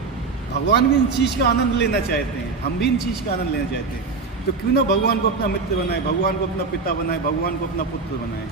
भगवान भी इन चीज़ का आनंद लेना चाहते हैं, हम भी इन चीज़ का आनंद लेना चाहते हैं। तो क्यों ना भगवान को अपना मित्र बनाए, भगवान को अपना पिता बनाए, भगवान को अपना पुत्र बनाए,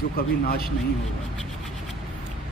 जो कभी नाश नहीं होगा।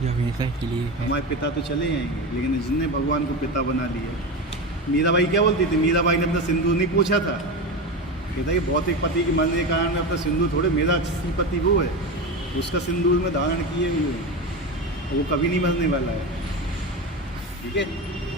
ये हमेशा के लिए है। हमारे पिता तो चले जाएंगे, लेकिन जिसने भगवान को पिता बना लिया। मीराबाई क्या बोलती थी, मीराबाई ने अपना सिंदूर नहीं पूछा था। कहता कि भौतिक पति के मरने के कारण अपना सिंदूर थोड़े, मेरा असली पति वो है, उसका सिंदूर में धारण किए हुए वो कभी नहीं मरने वाला है, ठीक है।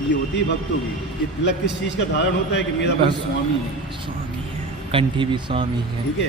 ये होती है भक्तों की। ये तिलक किस चीज़ का धारण होता है कि मेरा कोई स्वामी है, स्वामी है, कंठी भी स्वामी है, ठीक है।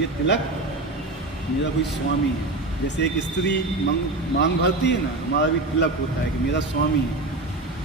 ये तिलक मेरा कोई स्वामी है। जैसे एक स्त्री मांग भरती है ना, हमारा भी तिलक होता है कि मेरा स्वामी है।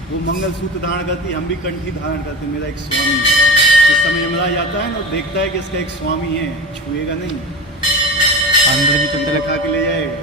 वो मंगलसूत्र धारण करती है, हम भी कंठी धारण करते हैं, मेरा एक स्वामी है। जिस समय यमराज आता है ना, देखता है कि इसका एक स्वामी है, छुएगा नहीं, अंदर भी तो तिलक खा के ले जाएगा।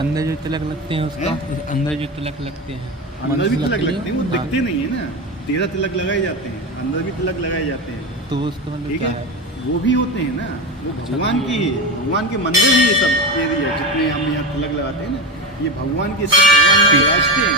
अंदर जो तिलक लगते हैं उसका, अंदर जो तिलक लगते हैं, अंदर भी तिलक लगते हैं, वो हाँ। दिखते नहीं है ना। 13 तिलक लगाए जाते हैं, अंदर भी तिलक लगाए जाते हैं, तो उसका मतलब ठीक क्या है। है? वो भी होते हैं ना, वो भगवान की ही, भगवान के मंदिर ही ये सब एरिया जितने हम यहाँ तिलक लगाते हैं ना, ये भगवान के सब भगवान यहाँ विराजते हैं,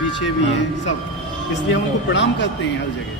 पीछे भी हैं सब। इसलिए हम उनको प्रणाम करते हैं हर जगह।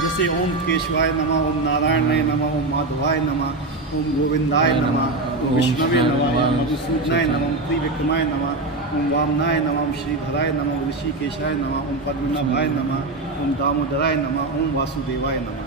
जैसे ओम केशवाय नमः, ओम नारायणाय नमः, ओम माधवाय नमः, ओम गोविंदाय नमः, ओम विष्णवे नमः, ओम मधुसूदनाय नमः, ओम त्रिविक्रमाय नमः, ओम वामनाय नमः, ओम श्रीधराय नमः, ओम ऋषिकेशाय नमः, ओम पद्मनाभाय नमः, ओम दामोदराय नमः, ओम वासुदेवाय नमः।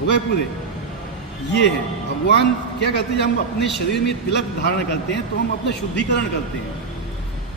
हो गए पूरे। ये है भगवान क्या करते हैं, जब हम अपने शरीर में तिलक धारण करते हैं तो हम अपना शुद्धिकरण करते हैं।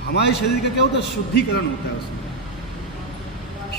हमारे शरीर का क्या होता है, शुद्धिकरण होता है, उसमें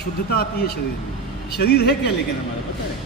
शुद्धता आती है शरीर में। शरीर है क्या लेकिन हमारा पता है,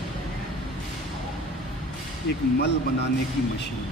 एक मल बनाने की मशीन।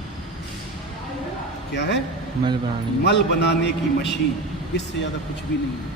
क्या है, मल बनाने की मशीन, इससे ज़्यादा कुछ भी नहीं है।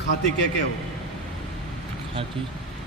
खाते क्या क्या हो,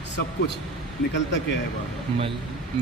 सब कुछ निकलता क्या है बाहर, मल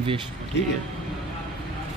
वेस्ट, ठीक है।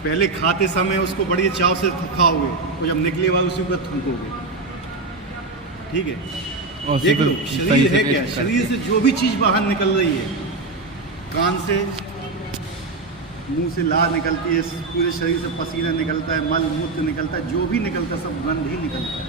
पहले खाते समय उसको बड़ी चाव से खाओगे, तो जब निकले बाद उसी पर थूकोगे, ठीक है। और देख लो शरीर है क्या, शरीर से जो भी चीज़ बाहर निकल रही है, कान से, मुंह से लार निकलती है, पूरे शरीर से पसीना निकलता है, मल मूत्र निकलता है, जो भी निकलता है सब गंध ही निकलता है।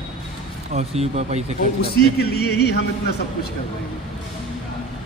और उसी पर पैसे और उसी के लिए ही हम इतना सब कुछ कर रहे हैं।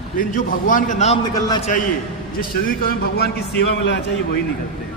लेकिन जो भगवान का नाम निकलना चाहिए, जिस शरीर को हमें भगवान की सेवा में लाना चाहिए, वही निकलते हैं।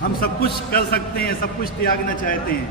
हम सब कुछ कर सकते हैं, सब कुछ त्यागना चाहते हैं,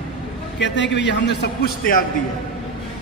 कहते हैं कि भैया हमने सब कुछ त्याग दिया।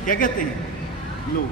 क्या कहते हैं, लो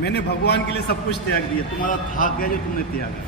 मैंने भगवान के लिए सब कुछ त्याग दिया, तुम्हारा था क्या जो तुमने त्यागा,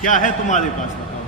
क्या है तुम्हारे पास बताओ।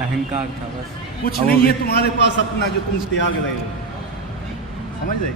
अहंकार था बस, कुछ नहीं है तुम्हारे पास अपना जो तुम त्याग रहे हो, समझ रहे।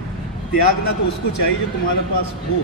त्यागना तो उसको चाहिए जो तुम्हारे पास हो,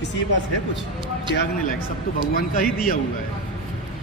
किसी के पास है कुछ त्यागने लायक, सब तो भगवान का ही दिया हुआ है।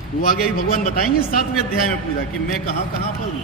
वो आगे ही भगवान बताएंगे 7वें अध्याय में पूरा कि मैं कहाँ कहाँ पर हूँ,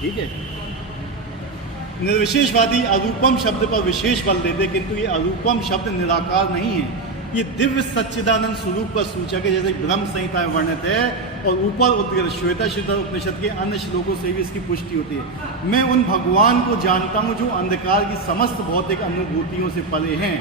ठीक है। निर्विशेषवादी अरूपम शब्द पर विशेष बल देते, किंतु ये अरूपम शब्द निराकार नहीं है, ये दिव्य सच्चिदानंद स्वरूप का सूचक है, जैसे ब्रह्म संहिता में वर्णित है। और ऊपर उद्गत श्वेताश्वतर उपनिषद के अन्य श्लोकों से भी इसकी पुष्टि होती है। मैं उन भगवान को जानता हूँ जो अंधकार की समस्त भौतिक अनुभूतियों से परे हैं।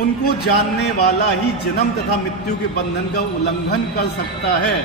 उनको जानने वाला ही जन्म तथा मृत्यु के बंधन का उल्लंघन कर सकता है।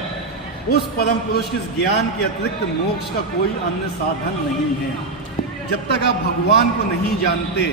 उस परम पुरुष के ज्ञान के अतिरिक्त मोक्ष का कोई अन्य साधन नहीं है। जब तक आप भगवान को नहीं जानते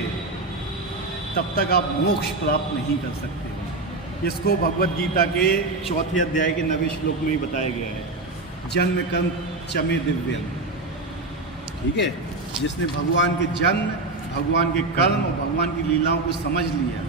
तब तक आप मोक्ष प्राप्त नहीं कर सकते। इसको भगवत गीता के 4 अध्याय के 9वें श्लोक में ही बताया गया है। जन्म कर्म चमे दिव्यम, ठीक है। जिसने भगवान के जन्म भगवान के कर्म और भगवान की लीलाओं को समझ लिया,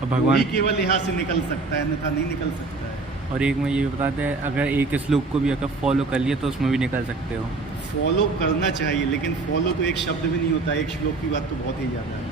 और भगवान वही केवल यहाँ से निकल सकता है, अन्यथा नहीं निकल सकता है। और एक में ये भी बताते हैं, अगर एक श्लोक को भी अगर फॉलो कर लिया तो उसमें भी निकल सकते हो। फॉलो करना चाहिए, लेकिन फॉलो तो एक शब्द भी नहीं होता, एक श्लोक की बात तो बहुत ही ज़्यादा है।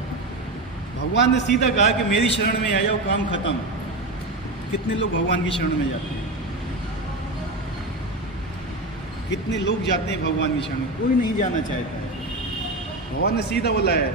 भगवान ने सीधा कहा कि मेरी शरण में आ जाओ, काम खत्म। कितने लोग भगवान की शरण में जाते हैं? कितने लोग जाते हैं भगवान की शरण में? कोई नहीं जाना चाहता है। भगवान ने सीधा बोला है,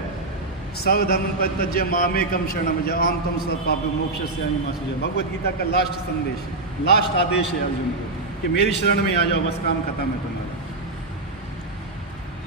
सर्वधर्म परित्यज्य मामेकम शरणम व्रज तम सब पाप मोक्षयिष्यामि मा शुचः। भगवद गीता का लास्ट संदेश, लास्ट आदेश है अर्जुन को कि मेरी शरण में आ जाओ, बस काम खत्म है तुम्हारा।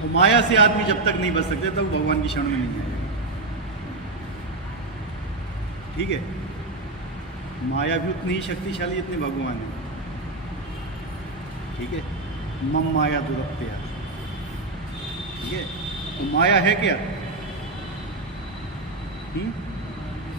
और माया से आदमी जब तक नहीं बच सकते तब भगवान की शरण में नहीं आएगा। ठीक है, माया भी उतनी ही शक्तिशाली जितने भगवान है। ठीक है, मम माया दुरत्या। ठीक है, तो माया है क्या?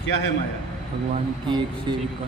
क्या है माया? भगवान की एक सेविका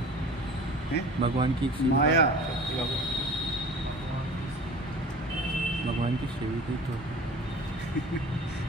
है, भगवान की एक सेविका। माया भगवान की सेविका ही तो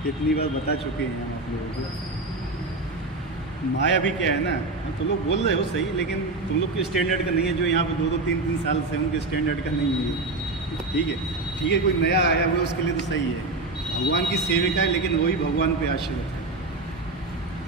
कितनी बार बता चुके हैं हम आप लोगों को। माया भी क्या है ना, तो लोग बोल रहे हो सही, लेकिन तुम लोग के स्टैंडर्ड का नहीं है। जो यहाँ पे 2-2, 3-3 साल से उनके स्टैंडर्ड का नहीं है। ठीक है, ठीक है, कोई नया आया हुआ उसके लिए तो सही है। भगवान की सेविका है, लेकिन वही भगवान पे आश्रित है,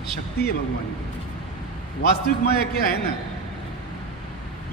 शक्ति है भगवान की। वास्तविक माया क्या है ना,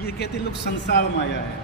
ये कहते लोग संसार माया है,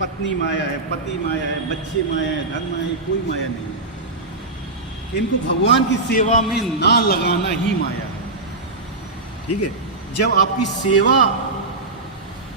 पत्नी माया है, पति माया है, बच्चे माया है, धन माया है, कोई माया नहीं है। इनको भगवान की सेवा में ना लगाना ही माया है। ठीक है, जब आपकी सेवा,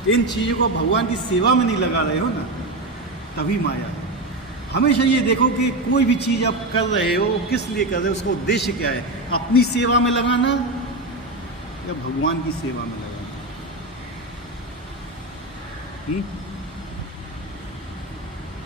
इन चीज़ों को भगवान की सेवा में नहीं लगा रहे हो ना, तभी माया है। हमेशा ये देखो कि कोई भी चीज़ आप कर रहे हो, किस लिए कर रहे हो, उसका उद्देश्य क्या है? अपनी सेवा में लगाना या भगवान की सेवा में लगाना?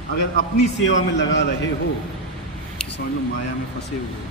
अगर अपनी सेवा में लगा रहे हो तो समझ लो माया में फंसे हुए हो,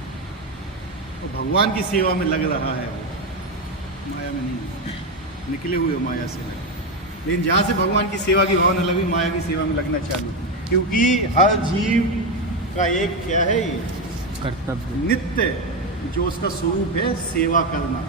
और भगवान की सेवा में लग रहा है वो, माया में नहीं, निकले हुए हो माया से लगे। लेकिन जहाँ से भगवान की सेवा की भावना लगी, माया की सेवा में लगना चालू। क्योंकि हर जीव का एक क्या है, कर्तव्य, नित्य जो उसका स्वरूप है सेवा करना।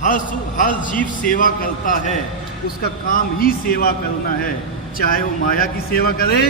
हर जीव सेवा करता है, उसका काम ही सेवा करना है, चाहे वो माया की सेवा करे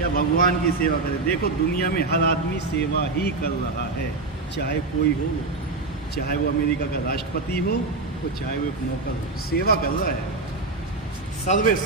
या भगवान की सेवा करे। देखो दुनिया में हर आदमी सेवा ही कर रहा है, चाहे कोई हो, चाहे वो अमेरिका का राष्ट्रपति हो, तो चाहे वो एक नौकर हो, सेवा कर रहा है। सर्विस,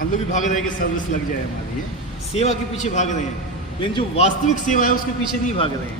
हम लोग भी भाग रहे हैं कि सर्विस लग जाए हमारी, ये सेवा के पीछे भाग रहे हैं, लेकिन जो वास्तविक सेवा है उसके पीछे नहीं भाग रहे हैं।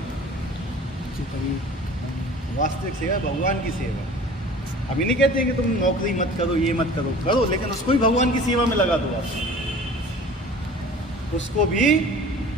वास्तविक सेवा है भगवान की सेवा। अभी नहीं कहते कि तुम नौकरी मत करो, ये मत करो, करो, लेकिन उसको भी भगवान की सेवा में लगा दो आप, उसको भी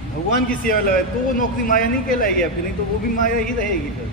भगवान की सेवा लगाए, तो वो नौकरी माया नहीं कहलाएगी आपकी, नहीं तो वो भी माया ही रहेगी। फिर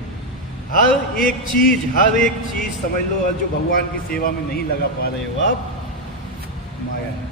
हर एक चीज़ समझ लो, जो भगवान की सेवा में नहीं लगा पा रहे हो आप, माया है।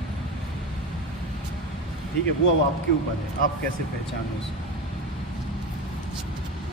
ठीक है, वो अब आपके ऊपर है, आप कैसे पहचानो उसको।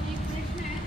एक प्रश्न है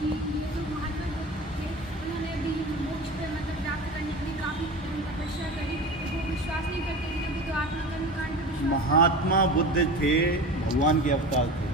कि ये जो महात्मा बुद्ध थे, उन्होंने भी मोक्ष पे मतलब प्राप्त करने के लिए काफ़ी तपस्या करी, तो वो विश्वास नहीं करते थे, अभी तो आत्मकर्म कांड पे विश्वास। महात्मा बुद्ध थे, भगवान के अवतार थे,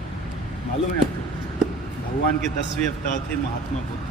मालूम है आपको? भगवान के 10वें अवतार थे महात्मा बुद्ध।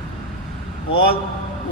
और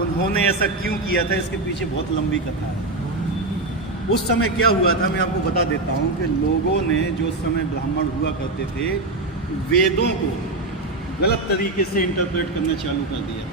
उन्होंने ऐसा क्यों किया था, इसके पीछे बहुत लंबी कथा है। उस समय क्या हुआ था मैं आपको बता देता हूँ कि लोगों ने, जो समय ब्राह्मण हुआ करते थे, वेदों को गलत तरीके से इंटरप्रेट करना चालू कर दिया।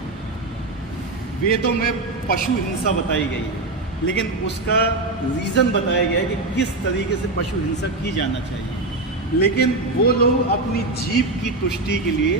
वेदों में पशु हिंसा बताई गई है, लेकिन उसका रीज़न बताया गया है कि किस तरीके से पशु हिंसा की जाना चाहिए। लेकिन वो लोग अपनी जीभ की तुष्टि के लिए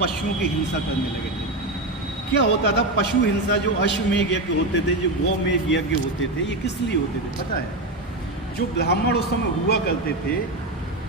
पशुओं की हिंसा करने लगे थे। क्या होता था, पशु हिंसा जो अश्वमेध यज्ञ होते थे, जो गौमेध यज्ञ होते थे, ये किस लिए होते थे पता है? जो ब्राह्मण उस समय हुआ करते थे,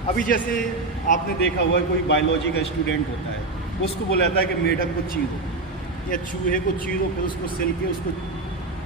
अभी जैसे आपने देखा हुआ है, कोई बायोलॉजी का स्टूडेंट होता है, उसको बोला जाता है कि मेढक को चीरो या चूहे को चीरो, फिर उसको सिल के उसको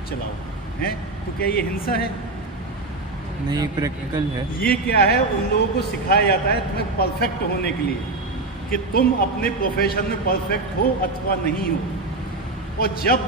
चलाओ, हैं? तो क्या ये हिंसा है? नहीं, प्रैक्टिकल है। ये क्या है, उन लोगों को सिखाया जाता है तुम्हें परफेक्ट होने के लिए, कि तुम अपने प्रोफेशन में परफेक्ट हो अथवा नहीं हो। और जब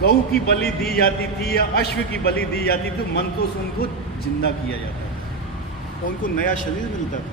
गौ की बलि दी जाती थी या अश्व की बलि दी जाती थी, तो मंत्रों से उनको जिंदा किया जाता था और उनको नया शरीर मिलता था।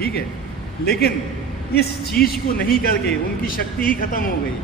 ठीक है, लेकिन इस चीज़ को नहीं करके उनकी शक्ति ही खत्म हो गई।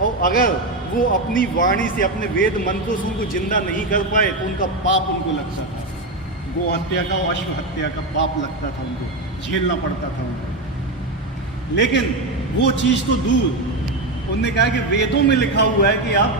और अगर वो अपनी वाणी से, अपने वेद मंत्रों से उनको जिंदा नहीं कर पाए तो उनका पाप उनको लगता था। गो हत्या का और अश्व हत्या का पाप लगता था उनको, झेलना पड़ता था उनको। लेकिन वो चीज़ तो दूर, उन्होंने कहा कि वेदों में लिखा हुआ है कि आप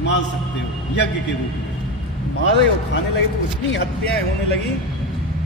मार सकते हो यज्ञ के रूप में। मारे और खाने लगे तो इतनी हत्याएं होने लगी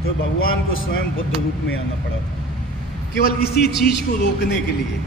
तो भगवान को स्वयं बुद्ध रूप में आना पड़ा था, केवल इसी चीज़ को रोकने के लिए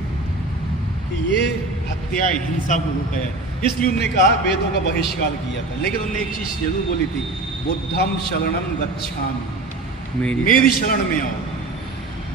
कि ये हत्याएं, हिंसा को रोका है। इसलिए उन्होंने कहा, वेदों का बहिष्कार किया था। लेकिन उन्होंने एक चीज़ जरूर बोली थी, बुद्धम शरणम गच्छामि, मेरी शरण में आओ।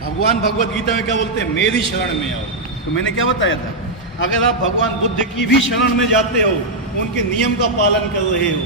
भगवान भगवत गीता में क्या बोलते हैं? मेरी शरण में आओ। तो मैंने क्या बताया था, अगर आप भगवान बुद्ध की भी शरण में जाते हो, उनके नियम का पालन कर रहे हो,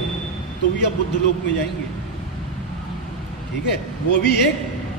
तो भी आप बुद्ध लोक में जाएंगे। ठीक है, वो भी एक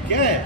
क्या है,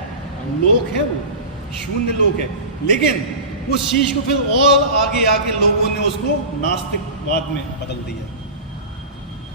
लोक है, वो शून्य लोक है। लेकिन उस चीज़ को फिर और आगे आके लोगों ने उसको नास्तिकवाद में बदल दिया।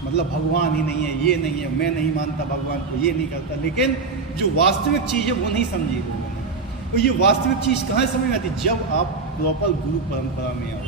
मतलब भगवान ही नहीं है, ये नहीं है, मैं नहीं मानता भगवान को, ये नहीं करता। लेकिन जो वास्तविक चीज़ है वो नहीं समझी लोगों ने। और ये वास्तविक चीज़ कहाँ समझ में आती? जब आप प्रॉपर गुरु परंपरा में आओ।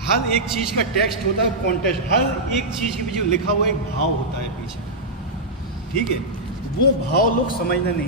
हर एक चीज़ का टेक्स्ट होता है, कॉन्टेक्स्ट, हर एक चीज़ के पीछे लिखा हुआ एक भाव होता है पीछे। ठीक है, वो भाव लोग समझना नहीं